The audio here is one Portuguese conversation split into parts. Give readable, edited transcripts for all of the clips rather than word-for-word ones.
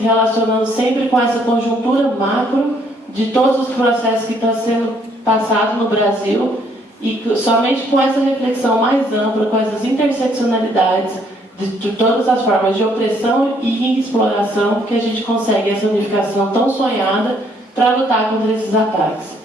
relacionando sempre com essa conjuntura macro de todos os processos que estão sendo passados no Brasil, e somente com essa reflexão mais ampla, com essas interseccionalidades de todas as formas de opressão e exploração, que a gente consegue essa unificação tão sonhada para lutar contra esses ataques.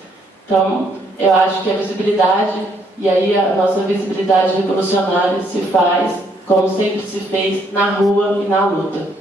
Então, eu acho que a visibilidade, e aí a nossa visibilidade revolucionária se faz, como sempre se fez, na rua e na luta.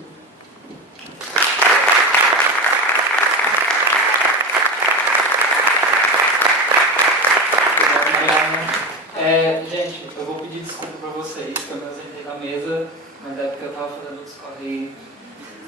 Gente, eu vou pedir desculpa para vocês, que eu me ausentei da mesa, mas é porque eu estava fazendo o discorre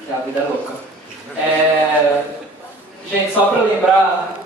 que a vida é louca. Gente, só para lembrar,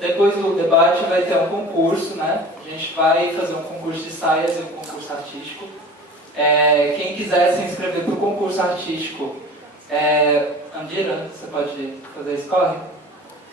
depois do debate vai ter um concurso, né? A gente vai fazer um concurso de saias e um concurso artístico. Quem quiser se inscrever para o concurso artístico, Andira, você pode fazer esse corre?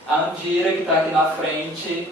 A Andira, que está aqui na frente,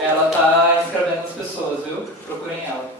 ela está inscrevendo as pessoas, viu? Procurem ela.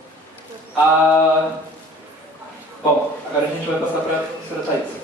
Bom, agora a gente vai passar para a professora Thaís.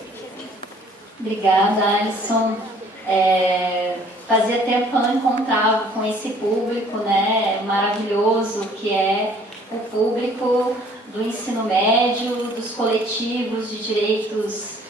Obrigada, Alisson. Fazia tempo que eu não encontrava com esse público, né, maravilhoso, que é o público do ensino médio, dos coletivos de direitos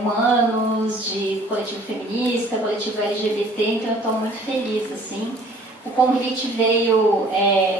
humanos, de coletivo feminista, coletivo LGBT, então eu estou muito feliz, assim. O convite veio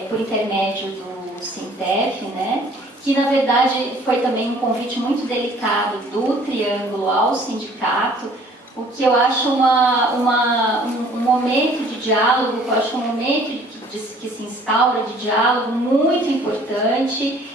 por intermédio do Sintef, né, que na verdade foi também um convite muito delicado do Triângulo ao sindicato, o que eu acho um momento de diálogo, eu acho um momento que se instaura de diálogo muito importante,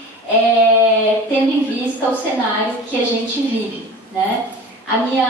tendo em vista o cenário que a gente vive, né? A minha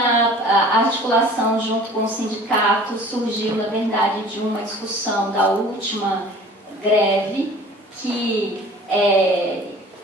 articulação junto com o sindicato surgiu, na verdade, de uma discussão da última greve, que,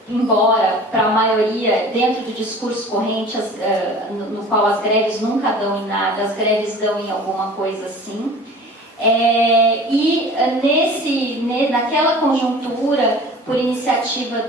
embora para a maioria, dentro do discurso corrente, no qual as greves nunca dão em nada, as greves dão em alguma coisa assim. Naquela conjuntura, por iniciativa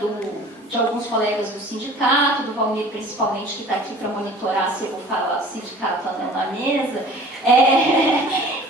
de alguns colegas do sindicato, do Valmir principalmente, que está aqui para monitorar se eu vou falar do sindicato ou não na mesa,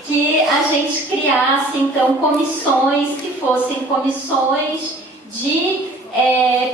que a gente criasse, então, comissões que fossem comissões de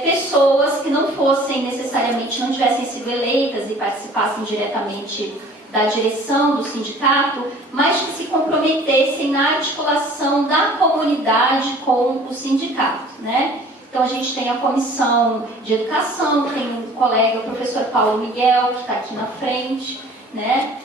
pessoas que não fossem necessariamente, não tivessem sido eleitas e participassem diretamente da direção do sindicato, mas que se comprometessem na articulação da comunidade com o sindicato, né? Então a gente tem a comissão de educação, tem um colega, o professor Paulo Miguel, que está aqui na frente, né?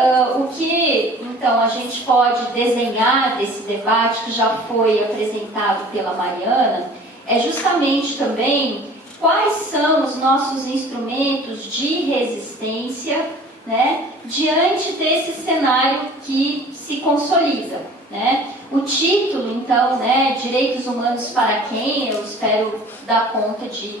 O que então a gente pode desenhar desse debate que já foi apresentado pela Mariana é justamente também quais são os nossos instrumentos de resistência, né, diante desse cenário que se consolida, né? O título, então, né, Direitos Humanos para quem? Eu espero dar conta de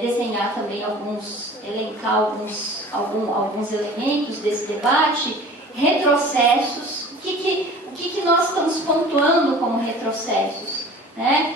desenhar também elencar alguns elementos desse debate. Retrocessos, o que nós estamos pontuando como retrocessos, né?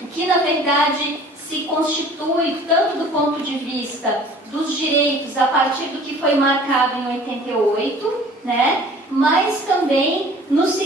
O que, na verdade, se constitui, tanto do ponto de vista dos direitos a partir do que foi marcado em 88, né? Mas também nos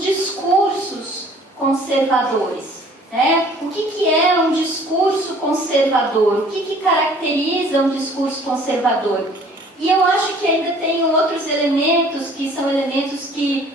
discursos conservadores, né? O que é um discurso conservador? O que caracteriza um discurso conservador? E eu acho que ainda tem outros elementos que são elementos que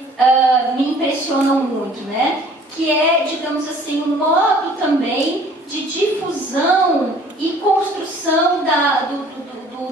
me impressionam muito, né? Que é, digamos assim, um modo também de difusão e construção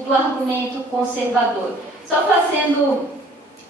do argumento conservador. Só fazendo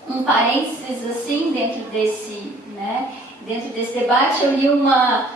um parênteses assim dentro desse debate, eu li uma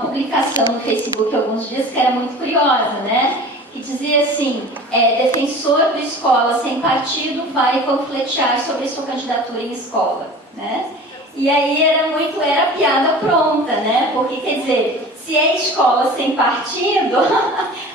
publicação no Facebook há alguns dias que era muito curiosa, né? Que dizia assim: defensor do escola sem partido vai panfletear sobre sua candidatura em escola, né? E aí era piada pronta, né? Porque, quer dizer, se é escola sem partido,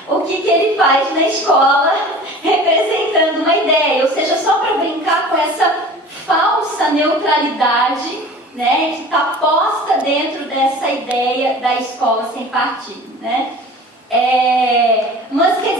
o que ele faz na escola representando uma ideia? Ou seja, só para brincar com essa falsa neutralidade, né, que está posta dentro dessa ideia da escola sem partido, né?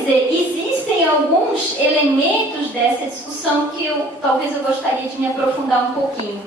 dizer, existem alguns elementos dessa discussão que talvez eu gostaria de me aprofundar um pouquinho.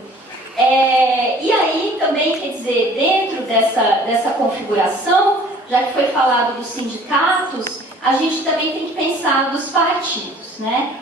E aí também, quer dizer, dentro dessa configuração, já que foi falado dos sindicatos, a gente também tem que pensar dos partidos, né?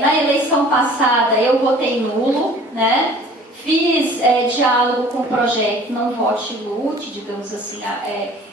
Na eleição passada eu votei nulo, né? Fiz diálogo com o projeto Não Vote Lute, digamos assim.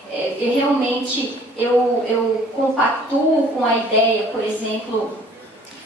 Realmente eu compactuo com a ideia, por exemplo,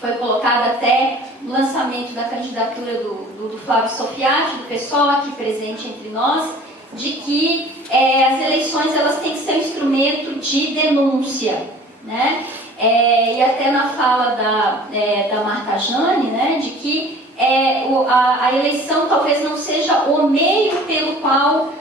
foi colocada até no lançamento da candidatura do Flávio Sofiati, do PSOL, aqui presente entre nós, de que as eleições elas têm que ser um instrumento de denúncia, né? E até na fala da Marta Jane, né, de que a eleição talvez não seja o meio pelo qual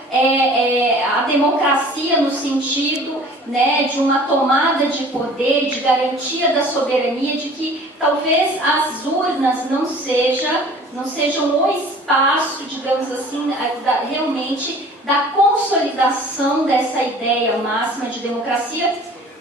a democracia, no sentido, né, de uma tomada de poder, de garantia da soberania, de que talvez as urnas não sejam o espaço, digamos assim, realmente da consolidação dessa ideia máxima de democracia,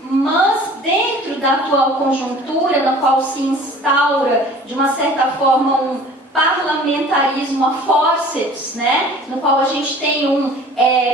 mas dentro da atual conjuntura, na qual se instaura, de uma certa forma, um parlamentarismo a forceps, né? No qual a gente tem um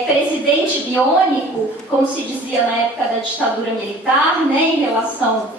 presidente biônico, como se dizia na época da ditadura militar, né? Em relação,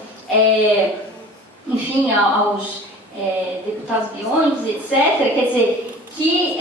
enfim, aos deputados biônicos, etc. Quer dizer, que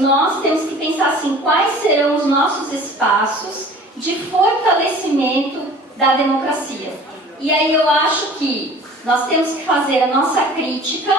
nós temos que pensar assim, quais serão os nossos espaços de fortalecimento da democracia. E aí eu acho que nós temos que fazer a nossa crítica,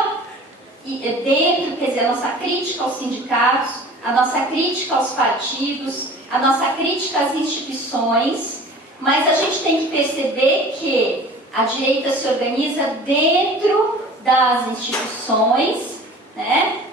quer dizer, a nossa crítica aos sindicatos, a nossa crítica aos partidos, a nossa crítica às instituições, mas a gente tem que perceber que a direita se organiza dentro das instituições, né?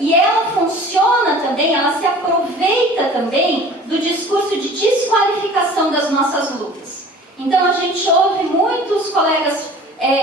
E ela funciona também, ela se aproveita também do discurso de desqualificação das nossas lutas. Então a gente ouve muitos colegas,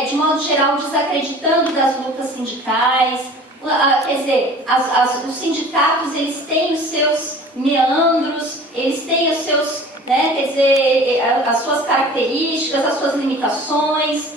de modo geral, desacreditando das lutas sindicais. Quer dizer, os sindicatos, eles têm os seus meandros, eles têm os seus, né, quer dizer, as suas características, as suas limitações,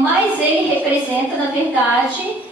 mas ele representa, na verdade,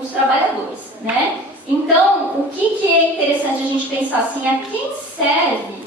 os trabalhadores, né? Então, o que é interessante a gente pensar assim, a quem serve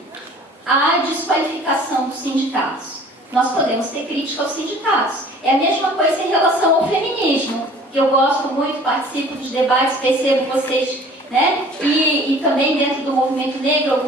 a desqualificação dos sindicatos? Nós podemos ter crítica aos sindicatos. É a mesma coisa em relação ao feminismo, que eu gosto muito, participo dos debates, percebo vocês, né? E também dentro do movimento negro,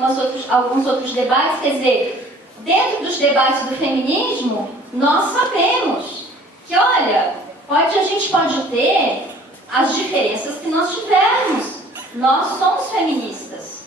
alguns outros debates, quer dizer, dentro dos debates do feminismo, nós sabemos que, olha, a gente pode ter as diferenças que nós tivermos. Nós somos feministas.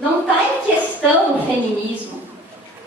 Não está em questão o feminismo,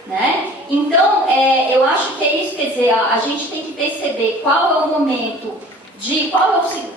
né? Então, eu acho que é isso, quer dizer, a gente tem que perceber qual é o momento,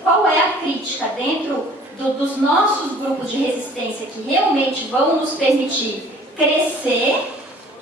qual é a crítica dentro dos nossos grupos de resistência que realmente vão nos permitir crescer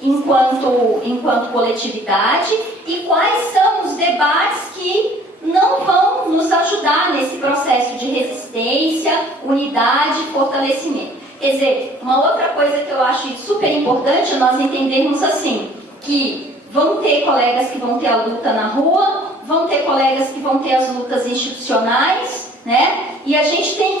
enquanto coletividade, e quais são os debates que não vão nos ajudar nesse processo de resistência, unidade e fortalecimento. Quer dizer, uma outra coisa que eu acho super importante é nós entendermos assim, que vão ter colegas que vão ter a luta na rua, vão ter colegas que vão ter as lutas institucionais, né? E a gente tem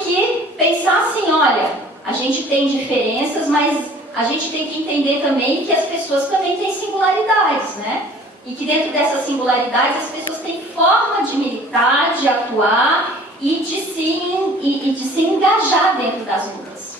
que pensar assim, olha, a gente tem diferenças, mas a gente tem que entender também que as pessoas também têm singularidades, né? E que dentro dessas singularidades as pessoas têm forma de militar, de atuar e de se engajar dentro das lutas.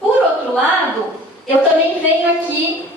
Por outro lado, eu também venho aqui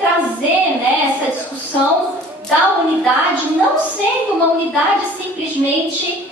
trazer, né, essa discussão da unidade, não sendo uma unidade simplesmente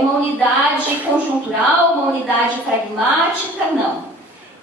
uma unidade conjuntural, uma unidade pragmática, não.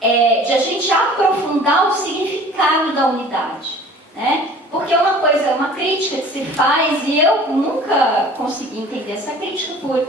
De a gente aprofundar o significado da unidade, né? Porque é uma crítica que se faz, e eu nunca consegui entender essa crítica por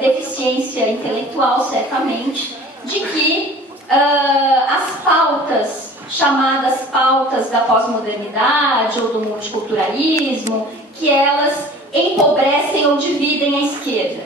deficiência intelectual, certamente, de que as pautas, chamadas pautas da pós-modernidade ou do multiculturalismo, que elas empobrecem ou dividem a esquerda,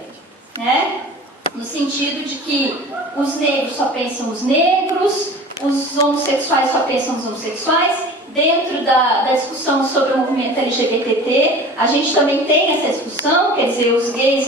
né? no sentido de que os negros só pensam os negros, os homossexuais só pensam os homossexuais. Dentro da discussão sobre o movimento LGBT, a gente também tem essa discussão, quer dizer, os gays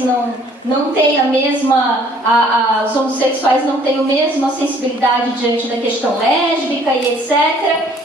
não têm a mesma, os homossexuais não têm a mesma sensibilidade diante da questão lésbica e etc.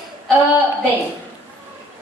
Bem,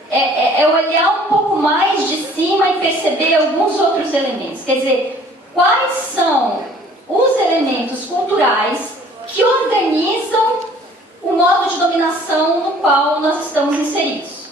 é olhar um pouco mais de cima e perceber alguns outros elementos. Quer dizer, quais são os elementos culturais que organizam o modo de dominação no qual nós estamos inseridos.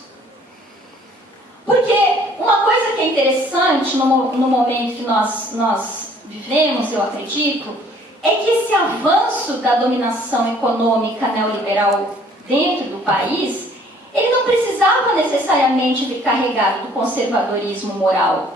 Porque uma coisa que é interessante no momento que nós vivemos, eu acredito, é que esse avanço da dominação econômica neoliberal dentro do país, ele não precisava necessariamente vir carregado do conservadorismo moral.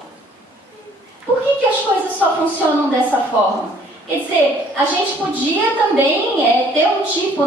Por que as coisas só funcionam dessa forma? Quer dizer, a gente podia também ter um tipo,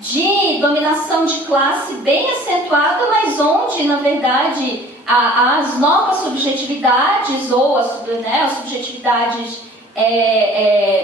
de dominação de classe bem acentuada, mas onde, na verdade, as novas subjetividades ou as subjetividades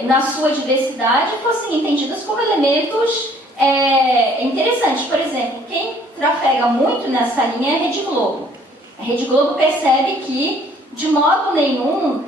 na sua diversidade fossem entendidas como elementos interessantes. Por exemplo, quem trafega muito nessa linha é a Rede Globo. A Rede Globo percebe que, de modo nenhum,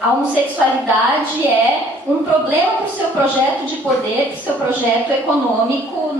a homossexualidade é um problema para o seu projeto de poder, para o seu projeto econômico,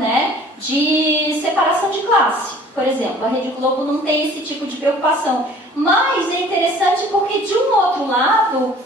de separação de classe. Por exemplo, a Rede Globo não tem esse tipo de preocupação. Mas é interessante porque, de um outro lado,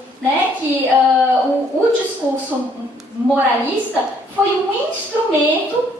que o discurso moralista foi um instrumento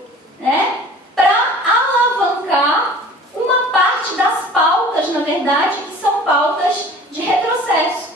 para alavancar uma parte das pautas, na verdade, que são pautas de retrocesso,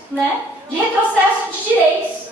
de retrocesso de direitos.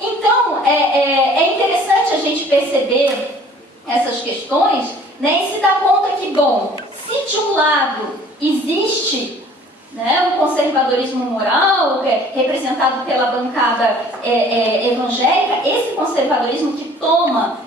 Então, é interessante a gente perceber essas questões e se dar conta que, bom, se de um lado existe um conservadorismo moral, representado pela bancada evangélica, esse conservadorismo que toma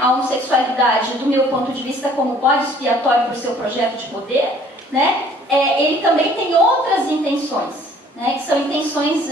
a homossexualidade, do meu ponto de vista, como bode expiatório para o seu projeto de poder, ele também tem outras intenções, que são intenções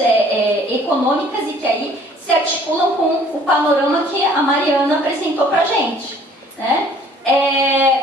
econômicas e que aí se articulam com o panorama que a Mariana apresentou para a gente.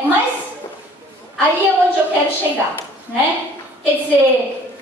Mas aí é onde eu quero chegar. Quer dizer,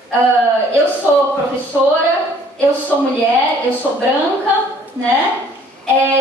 eu sou professora, eu sou mulher, eu sou branca,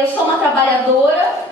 eu sou uma trabalhadora,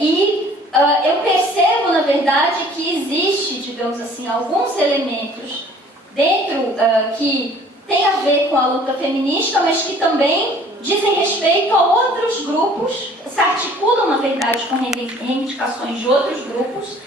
e eu percebo, na verdade, que existe, digamos assim, alguns elementos dentro que tem a ver com a luta feminista, mas que também dizem respeito a outros grupos, se articulam, na verdade, com reivindicações de outros grupos,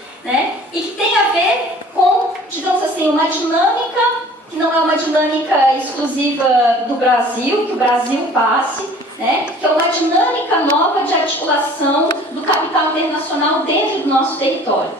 e que tem a ver com, digamos assim, uma dinâmica que não é uma dinâmica exclusiva do Brasil, que o Brasil passe, que é uma dinâmica nova de articulação do capital internacional dentro do nosso território.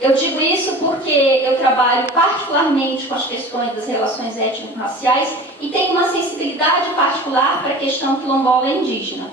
Eu digo isso porque eu trabalho particularmente com as questões das relações étnico-raciais e tenho uma sensibilidade particular para a questão quilombola e indígena.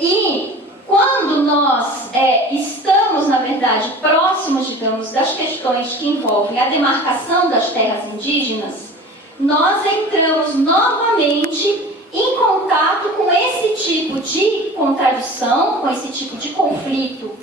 E quando nós estamos, na verdade, próximos, digamos, das questões que envolvem a demarcação das terras indígenas, nós entramos novamente em contato com esse tipo de contradição, com esse tipo de conflito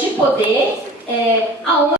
de poder, aonde